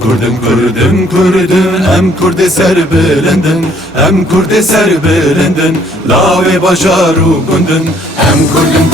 Kurdin em Kurdi ser bilindin em Kurdi ser bilindin lave bajaru gundin em Kurdin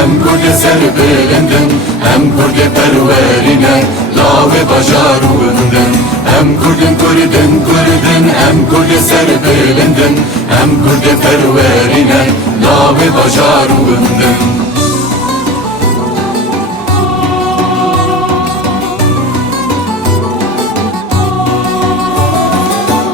em Kurdi ser bilindin em Kurdi perverine lave bajaru gundin em Kurdin em Kurdi ser bilindin em Kurdi perverine lave bajaru gundin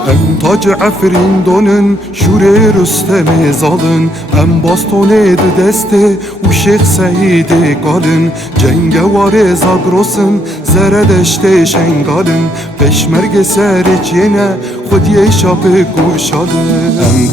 Em tac Efrin donun, şure Rüstem'i zalın Em bastone de deste, u Şeyh Seyid'i kalın Cengevarı zagrosın, zeredeşte şengalın Peşmerge seriç yine, xudiye şapı kuşalın Em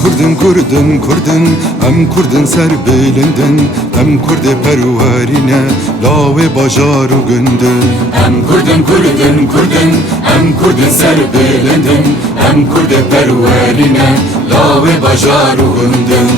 Kurdin, em Kurdin ser bilindin Em Kurdi perverine, lave bajaru gündün em Kurdin, em Kurdin ser bilindin em Kurdi perverine lave bajaru gundin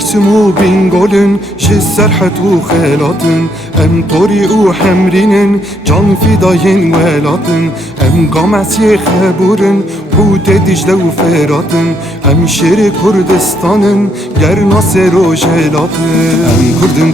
درسم و بینگالن جه سرحت و خیلاتن ام طوری و حمرینن جان فداین ولاتن ام قامسی خبورن حوت دجله و فراتن ام شیر کردستانن گر ناصر و جلاتن ام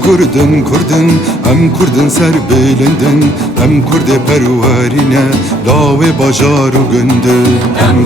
کردن ام کردن سر بلندن ام کرد پروارینه لاوه باجار و گندن em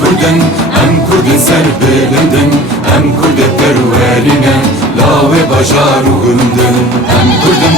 Kurdin em Kurdin ser bilindin em Kurdi perverine lave bajaru gundin em Kurdin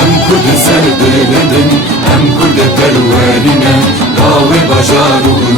em Kurdin ser bilindin em Kurdi perverine lave bajaru gundin